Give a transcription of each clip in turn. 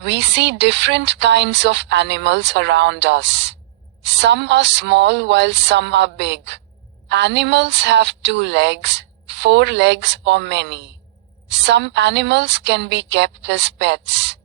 We see different kinds of animals around us. Some are small while some are big. Animals have 2 legs, 4 legs or many. Some animals can be kept as pets.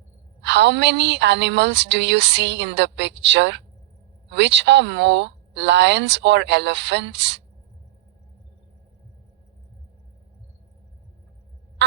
How many animals do you see in the picture? Which are more, lions or elephants?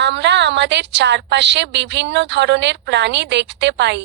আমরা আমাদের চারপাশে বিভিন্ন ধরনের প্রাণী দেখতে পাই।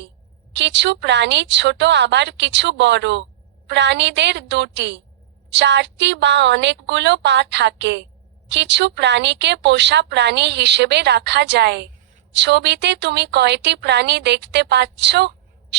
কিছু প্রাণী ছোট আবার কিছু বড়। প্রাণীদের 2টি, 4টি বা অনেকগুলো পা থাকে। কিছু প্রাণীকে পোষা প্রাণী হিসেবে রাখা যায়। ছবিতে তুমি কয়টি প্রাণী দেখতে পাচ্ছ?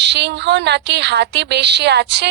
সিংহ নাকি হাতি বেশি আছে?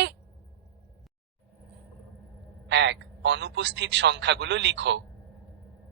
1. অনুপস্থিত সংখ্যাগুলো লিখো।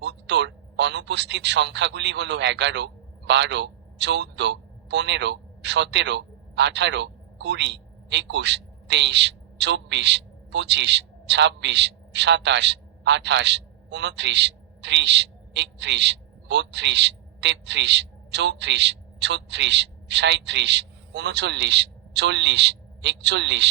উত্তর: অনুপস্থিত সংখ্যাগুলি হল 11, 12, 14, 15, 17, 18, 20, 21, 23, 24, 25, 26, 27, 28, 29, 30, 31, 32, 33, 34, 36, 37, 39, 40, 41,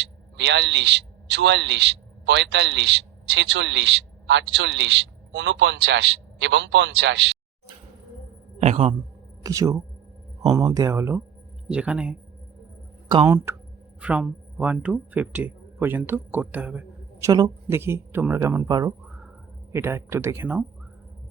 42, 44, 45, 46, 48, 49 এবং 50। এখন কিছু হোমওয়ার্ক দেওয়া হলো, যেখানে কাউন্ট ফ্রম 1 to 50 পর্যন্ত করতে হবে। চলো দেখি তোমরা কেমন পারো, এটা একটু দেখে নাও।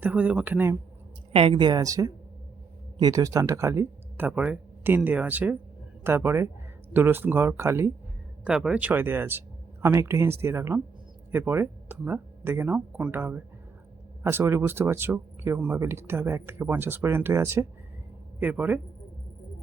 দেখো এখানে 1 দেওয়া আছে, দ্বিতীয় স্থানটা খালি, তারপরে 3 দেওয়া আছে, তারপরে 2 ঘর খালি, তারপরে 6 দেওয়া আছে। আমি একটু হিন্টস দিয়ে রাখলাম, এরপরে তোমরা দেখে নাও কোনটা হবে। আশা করি বুঝতে পারছো কীরকমভাবে লিখতে হবে। 1 থেকে 50 পর্যন্তই আছে।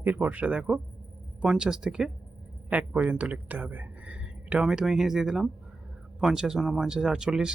এরপরটা দেখো 50 থেকে 1 পর্যন্ত লিখতে হবে। এটাও আমি তোমায় হিন্টস দিয়ে দিলাম। 50, 49, 48,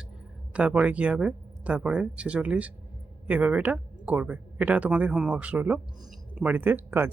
তারপরে কী হবে, তারপরে 46, এভাবে এটা করবে। এটা তোমাদের হোমওয়ার্কস রইলো, বাড়িতে কাজ।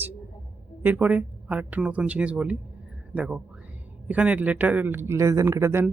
এরপরে আরেকটা নতুন জিনিস বলি, দেখো এখানে letter less than, greater than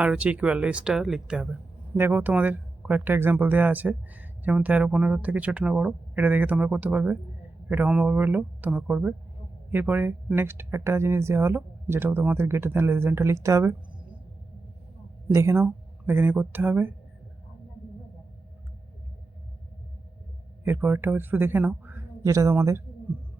আর হচ্ছে ইকুয়াল, এসটা লিখতে হবে। দেখো তোমাদের কয়েকটা এক্সাম্পল দেওয়া আছে, যেমন 13, 15 থেকে ছোটো না বড়ো, এটা দেখে তোমরা করতে পারবে। এটা হোমওয়ার্ক রইলো, তোমরা করবে। এরপরে নেক্সট একটা জিনিস দেওয়া হলো, যেটাও তোমাদের গ্রেটার দেন লেস দেনটা লিখতে হবে। দেখে নাও, দেখে নিয়ে করতে হবে। এরপরেরটাও একটু দেখে নাও, যেটা তোমাদের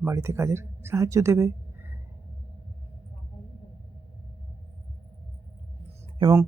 বাড়িতে কাজের সাহায্য দেবে। এবং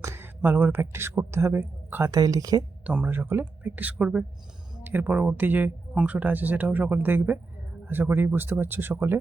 ভালো করে প্র্যাকটিস করতে হবে, খাতায় লিখে তোমরা সকলে প্র্যাকটিস করবে। এর পরবর্তী যে অংশটা আছে সেটাও সকলে দেখবে। আশা করি বুঝতে পারছো সকলে।